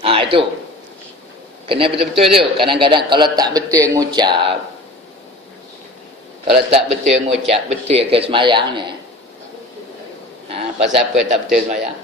Itu. Kena betul-betul tu. Kadang-kadang kalau tak betul ngucap, betul ke semayangnya? Pasal apa tak betul semayang?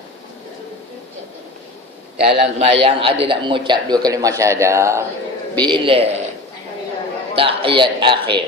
Dalam semayang ada nak mengucap 2 kalimah syahadah bila tahiyat akhir.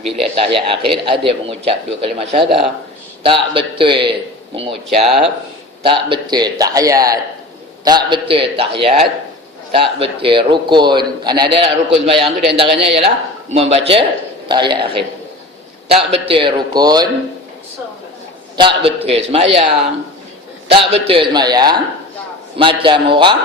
Bila tahiyat akhir ada mengucap 2 kalimah syahadah. Tak betul mengucap, tak betul tahiyat, tak betul rukun. Kerana ada rukun sembahyang tu di antaranya ialah membaca tahiyat akhir. Tak betul rukun, tak betul sembahyang. Tak betul sembahyang macam orang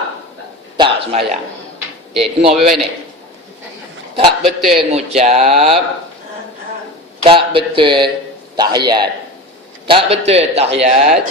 tak sembahyang. Tengok baik-baik ni. Tak betul ngucap, tak betul tahiyat. Tak betul tahiyat,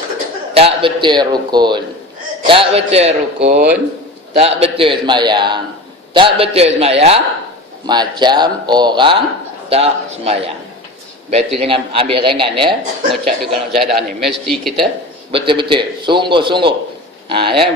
tak betul rukun. Tak betul rukun, tak betul sembahyang. Tak betul sembahyang macam orang tak sembahyang. Betul, jangan ambil ringan ya. Mengucap 2 kalimah syahadah ni mesti kita betul-betul, sungguh-sungguh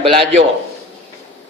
belajar.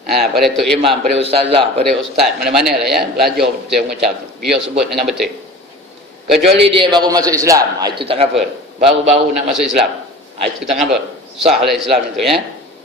Pada tu imam, pada ustazah, pada ustaz, mana-mana lah ya, belajar betul mengucap. Biar sebut dengan betul. Kecuali dia baru masuk Islam, itu tak apa. Baru-baru nak masuk Islam, itu tak apa. Sah lah Islam itu ya.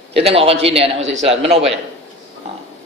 Kita tengok orang Cina nak masuk Islam, mana rupanya?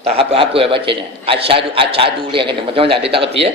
Tak apa-apa bacanya. Asyhadu dia kata macam-macam, dia tak reti ya.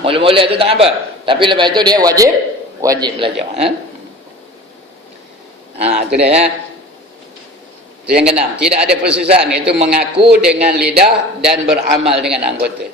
Mula-mula tu tak apa. Tapi lepas itu dia wajib belajar. Itu dia ya. Itu yang keenam. Tidak ada persisahan, iaitu mengaku dengan lidah dan beramal dengan anggota.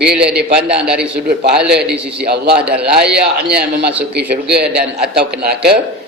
Bila dipandang dari sudut pahala di sisi Allah dan layaknya memasuki syurga dan atau ke neraka,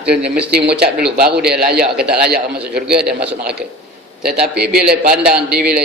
itu mesti mengucap dulu, baru dia layak ke tak layak masuk syurga dan masuk neraka. Tetapi bila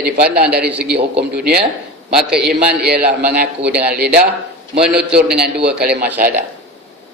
dipandang dari segi hukum dunia, maka iman ialah mengaku dengan lidah, menutur dengan 2 kalimah syahadah.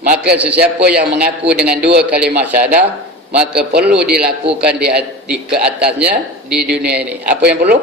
Maka sesiapa yang mengaku dengan 2 kalimah syahadah, maka perlu dilakukan ke atasnya di dunia ini. Apa yang perlu?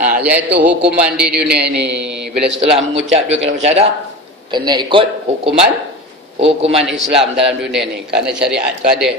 Iaitu hukuman di dunia ini. Bila setelah mengucap 2 kalimah syahadah, kena ikut hukuman Islam dalam dunia ini. Kerana syariat itu ada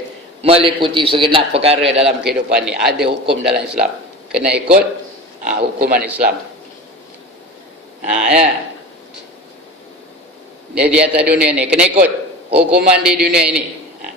meliputi segenap perkara dalam kehidupan ini. Ada hukum dalam Islam. Kena ikut hukuman Islam. Dia di atas dunia ini kena ikut hukuman di dunia ini.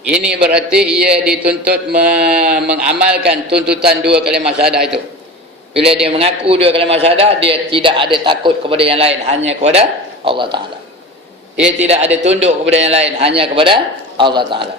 Ini berarti ia dituntut mengamalkan tuntutan 2 kalimah syahadah itu. Bila dia mengaku 2 kalimah syahadah, dia tidak ada takut kepada yang lain, hanya kepada Allah Ta'ala. Dia tidak ada tunduk kepada yang lain, hanya kepada Allah Ta'ala.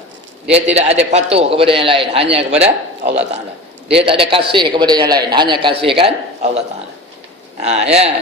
Dia tidak ada patuh kepada yang lain, hanya kepada Allah Ta'ala. Dia tak ada kasih kepada yang lain, hanya kasihkan Allah Ta'ala.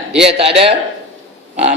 Dia tak ada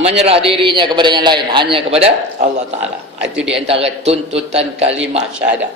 menyerah dirinya kepada yang lain, hanya kepada Allah Ta'ala. Itu di antara tuntutan kalimah syahadah.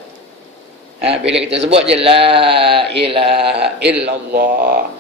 Bila kita sebut je la ilaha illallah,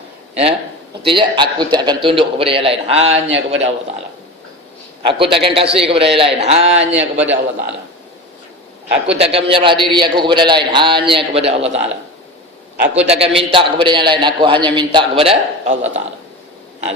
artinya aku tak akan tunduk kepada yang lain, hanya kepada Allah Ta'ala. Aku tak akan kasih kepada yang lain, hanya kepada Allah Ta'ala. Aku tak akan menyerah diri aku kepada lain, hanya kepada Allah Ta'ala. Aku tak akan minta kepada yang lain, aku hanya minta kepada Allah Ta'ala.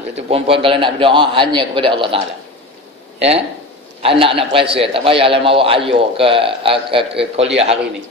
Itu perempuan kalau nak berdoa hanya kepada Allah Ta'ala. Anak nak perasa, tak payahlah bawa ayah ke kuliah hari ni.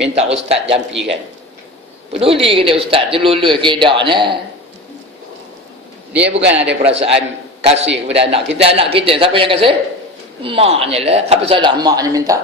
Minta ustaz jampikan. Peduli ke dia ustaz tu lulus keedarnya. Dia bukan ada perasaan kasih kepada anak kita. Anak kita siapa yang kasih? Maknya lah. Apa salah maknya minta?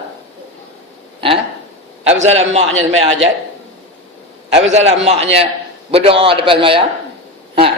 Apa salah maknya sembahyang hajat? Apa salah maknya berdoa lepas sembahyang?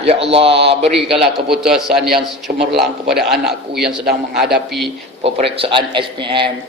Ya Allah, berikanlah keputusan yang cemerlang kepada anakku yang sedang menghadapi peperiksaan SPM.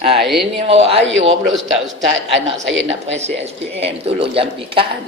Ini mau ayo pada ustaz, anak saya nak periksa SPM, tolong jampikan.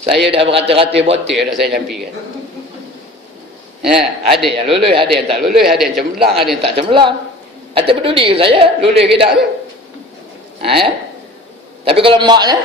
Saya dah berkata-kata botil dah saya jampikan. Ada yang lulus, ada yang tak lulus, ada yang cemerlang, ada yang tak cemerlang. Ada peduli ke saya lulus ke tak ke? Tapi kalau maknya,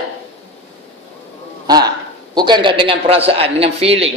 bukankah dengan perasaan, dengan feeling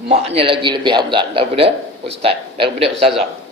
maknya lagi lebih afdal daripada ustaz, daripada ustazah.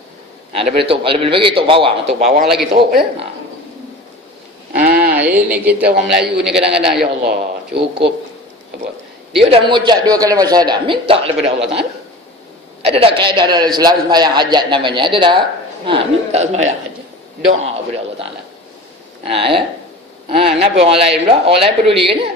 Daripada lebih-lebih tok bawang lagi teruk ya. Ini kita orang Melayu ni kadang-kadang ya Allah, cukup apa? Dia dah mengucap 2 kalimah syahadah, minta daripada Allah Taala. Ada tak kaedah dalam Islam sembahyang hajat namanya? Ada tak? Minta sembahyang hajat. Doa kepada Allah Taala. Kenapa orang lain pula? Orang lain peduli kan ya?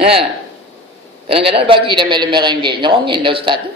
Ha. Kadang-kadang bagi dah RM5 nyerongin dah ustaz tu.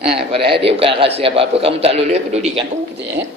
Padahal dia bukan rahsia apa-apa, kamu tak lulus pedulikan pun katanya.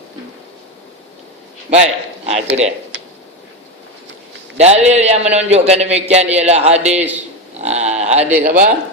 Baik, itu dia. Dalil yang menunjukkan demikian ialah hadis. Hadis apa?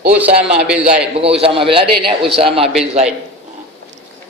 Usamah bin Zaid, bukan Usamah bin Laden ya, Usamah bin Zaid.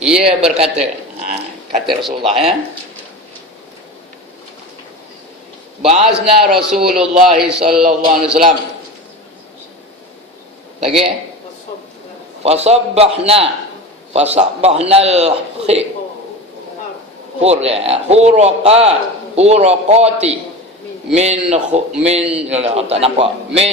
Ia berkata, kata Rasulullah ya. Ba'azna Rasulullah sallallahu alaihi wasallam. Lagi? Fasabbahna huraqati min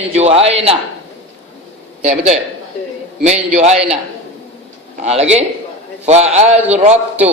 Juhaina. Ya betul. Min Juhaina. Lagi? Fa'azraqtu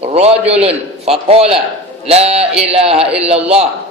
rajulun faqala la ilaha illallah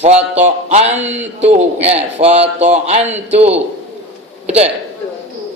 fata'antuhu ya fata'antuhu betul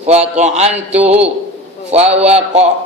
fata'antuhu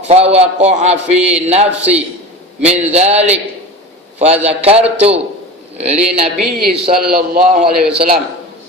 fawaqa'a fi nafsi min dhalik fadzakartu li nabiy sallallahu alaihi wasallam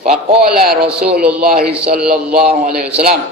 faqala Rasulullah sallallahu alaihi wasallam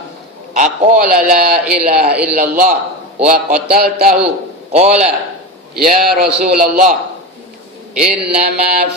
aqala la ilaha illallah wa qataltahu qala ya Rasulullah innama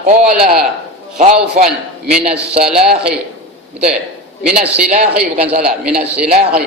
qala khaufan minas salahi betul minas silahi bukan salah minas silahi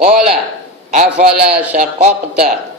qala afala syaqaqta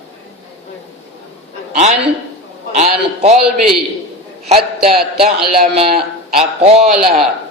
an qalbi hatta ta'lama aqala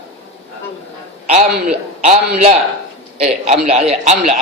amla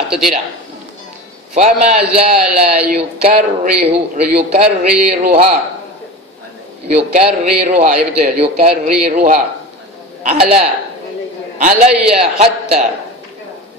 atau tidak. Fama zala yukarriruha ya betul yukarriruha alayya hatta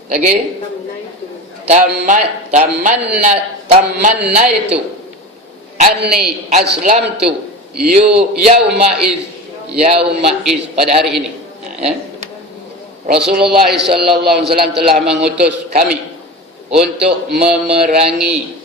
lagi tamannaitu anni aslamtu yauma iz pada hari ini ya. Rasulullah sallallahu alaihi wasallam telah mengutus kami untuk memerangi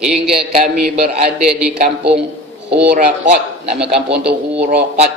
hingga kami berada di kampung Huraqat. Nama kampung tu Huraqat.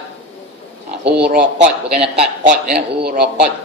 Huraqat bukannya qat ya, Huraqat.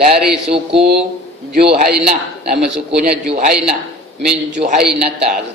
Dari suku Juhainah, nama sukunya Juhainah, min Juhainata.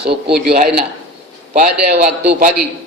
Suku Juhainah. Pada waktu pagi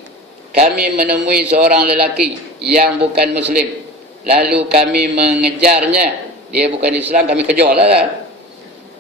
kami menemui seorang lelaki yang bukan muslim, lalu kami mengejarnya. Dia bukan Islam, kami kejar lah.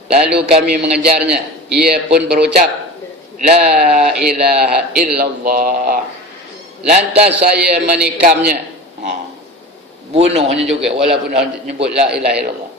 Lalu kami mengejarnya. Ia pun berucap la ilaha illallah. Lantas saya menikamnya. Bunuhnya juga walaupun nyebut la ilaha illallah.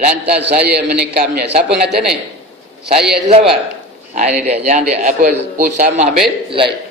Lantas saya menikamnya. Siapa kata ni? Saya tu sahabat. Ini dia. Yang dia apa Usamah bin Zaid.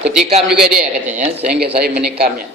Aku tikam juga dia katanya sehingga saya menikamnya.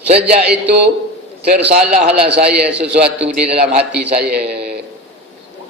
Sejak itu tersalahlah saya sesuatu di dalam hati saya.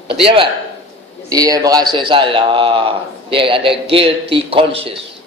Artinya apa? Dia berasa salah. Dia ada guilty conscious.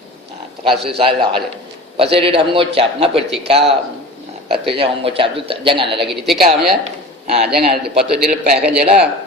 Terasa salah dia. Pasal dia dah mengucap, kenapa ditikam? Katanya orang mengucap tu janganlah lagi ditikam ya. Jangan, patut dilepaskan je lah.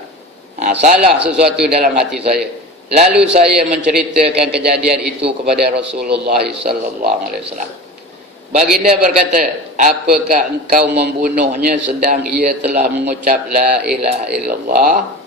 Salah sesuatu dalam hati saya. Lalu saya menceritakan kejadian itu kepada Rasulullah sallallahu alaihi wasallam. Baginda berkata, apakah engkau membunuhnya sedang ia telah mengucap la ilaha illallah?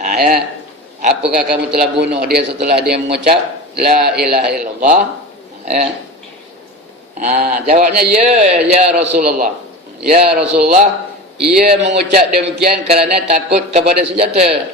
Ya. Apakah kamu telah bunuh dia setelah dia mengucap la ilaha illallah? Ya. Jawabnya ya Rasulullah. Ya Rasulullah, ia mengucap demikian kerana takut kepada senjata.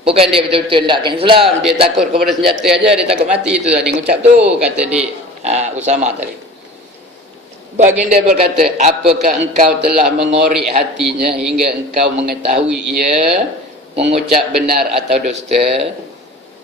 Bukan dia betul-betul hendakkan Islam, dia takut kepada senjata aja, dia takut mati. Itu tadi mengucap tu, kata di Usamah tadi. Baginda berkata, apakah engkau telah mengorek hatinya hingga engkau mengetahui ia mengucap benar atau dusta?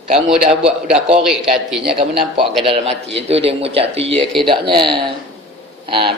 Kamu dah korek ke hatinya, kamu nampak ke dalam hati itu dia mengucap tu ya ke tidaknya?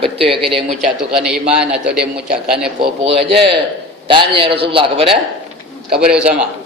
Betul ke dia mengucap tu kerana iman atau dia mengucap kerana pura-pura aja? Tanya Rasulullah kepada Usamah.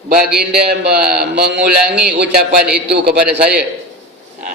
Baginda mengulangi ucapan itu kepada saya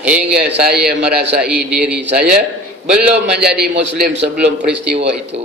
hingga saya merasai diri saya belum menjadi Muslim sebelum peristiwa itu.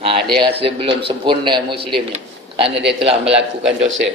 Dia rasa belum sempurna Muslimnya kerana dia telah melakukan dosa,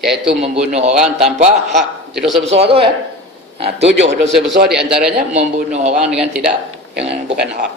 iaitu membunuh orang tanpa hak. Itu dosa besar tu ya. 7 dosa besar di antaranya membunuh orang dengan bukan hak.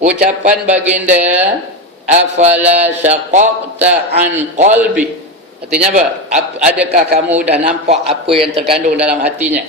Ucapan baginda, afala syaqaqta an qalbi, artinya apa? Adakah kamu dah nampak apa yang terkandung dalam hatinya?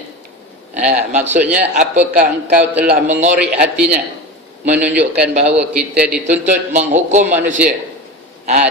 Maksudnya, apakah engkau telah mengorek hatinya, menunjukkan bahawa kita dituntut menghukum manusia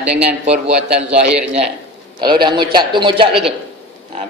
dengan perbuatan zahirnya. Kalau dah ngucap tu, ngucap tu.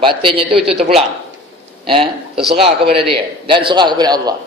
Batinnya tu, itu terpulang. Terserah kepada dia dan serah kepada Allah.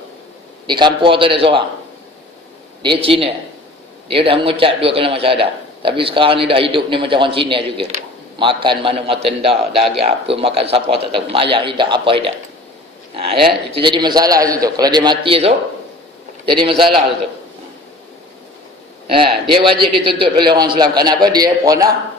Di kampung tu ada seorang, dia Cina, dia dah mengucap 2 kalimah syahadah, tapi sekarang ni dah hidup ni macam orang Cina juga. Makan mana tendak, daging apa, makan siapa tak tahu, mayang hidak apa hidak. Itu jadi masalah itu. Kalau dia mati tu, jadi masalah tu. Dia wajib dituntut oleh orang Islam. Kenapa? Dia pernah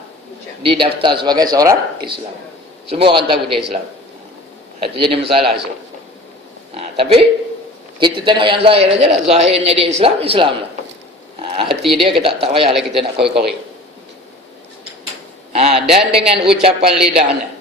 didaftar sebagai seorang Islam. Semua orang tahu dia Islam. Itu jadi masalah itu. Tapi kita tengok yang zahir aja lah. Zahirnya dia Islam, Islam lah. Hati dia kita tak payahlah kita nak korek-korek. Dan dengan ucapan lidahnya,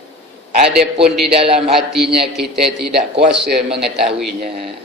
adapun di dalam hatinya kita tidak kuasa mengetahuinya.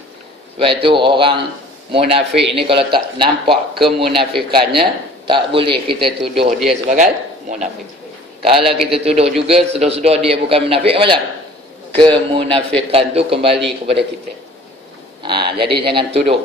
Sebab itu orang munafik ni kalau tak nampak kemunafikannya, tak boleh kita tuduh dia sebagai munafik. Kalau kita tuduh juga sedar-sedar dia bukan munafik, macam kemunafikan tu kembali kepada kita. Jadi jangan tuduh.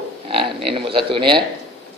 Ini nombor 1 ni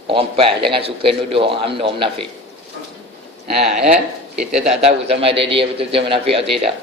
orang PAS jangan suka nuduh orang UMNO munafik. Kita tak tahu sama ada dia betul-betul munafik atau tidak.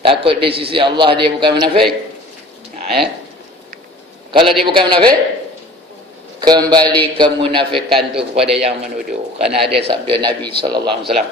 Takut di sisi Allah dia bukan munafik. Kalau dia bukan munafik, kembali kemunafikan tu kepada yang menuduh. Kerana ada sabda Nabi sallallahu alaihi wasallam.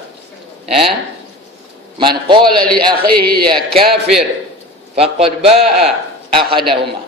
Man qala li akhihi ya kafir faqad ba'a ahadahuma.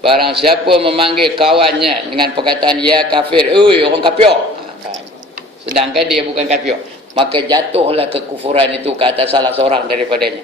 Barang siapa memanggil kawannya dengan perkataan ya kafir, oi orang kafir, sedangkan dia bukan kafir, maka jatuhlah kekufuran itu ke atas salah seorang daripadanya.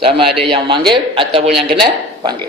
Sama ada yang manggil ataupun yang kena panggil.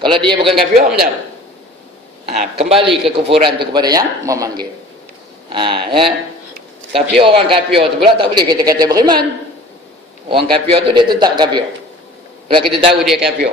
Kalau dia bukan kafir, macam kembali kekufuran itu kepada yang memanggil. Tapi orang kafir tu pula tak boleh kita kata beriman. Orang kafir tu dia tetap kafir. Kalau kita tahu dia kafir.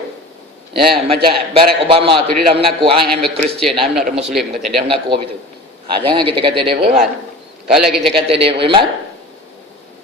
Macam Barack Obama tu, dia dah mengaku I am a Christian, I'm not a Muslim, kata dia mengaku begitu. Jangan kita kata dia beriman. Kalau kita kata dia beriman,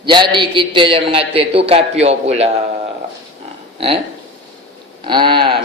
jadi kita yang mengata tu kafir pula.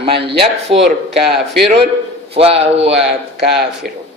Man yakfur kafirun fa huwa kafirun.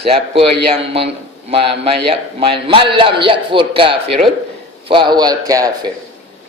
Siapa yang man lam yakfur kafirun fa huwa kafir.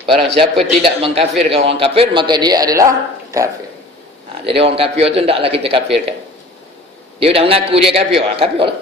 Barang siapa tidak mengkafirkan orang kafir, maka dia adalah kafir. Jadi orang kafir tu tidaklah kita kafirkan. Dia dah mengaku dia kafir, kafir lah.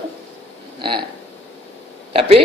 Tapi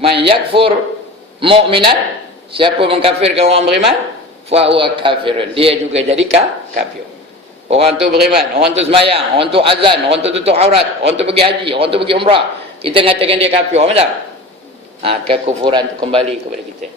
man yakfur mu'minan, siapa mengkafirkan orang beriman, fa huwa kafirun, dia juga jadi kafir. Orang tu beriman, orang tu semayang, orang tu azan, orang tu tutup aurat, orang tu pergi haji, orang tu pergi umrah, kita mengatakan dia kafir, macam? Kekufuran tu kembali kepada kita.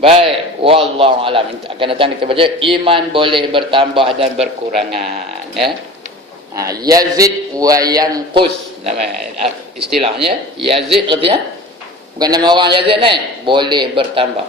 Baik, wallahu alam. Akan datang kita baca iman boleh bertambah dan berkurangan, yazid wa yanqus, nama istilahnya. Yazid artinya bukan nama orang Yazid ni, boleh bertambah.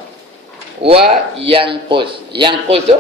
Wa yanqus, yanqus tu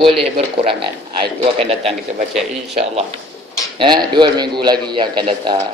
boleh berkurangan. Itu akan datang kita baca insya-Allah. 2 minggu lagi yang akan datang.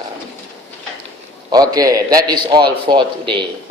Okay, that is all for today.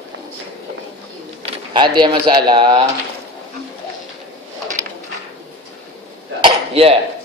Ada masalah? Ya.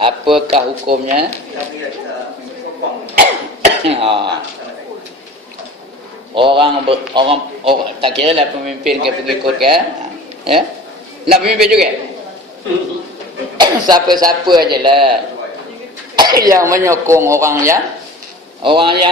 Apakah hukumnya? Orang tak kira lah pemimpin ke pengikut ke? Nak pemimpin juga? Siapa-siapa ajalah yang menyokong orang yang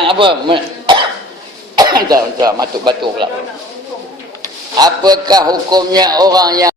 apa? Entah, matuk batu pula. Apakah hukumnya orang yang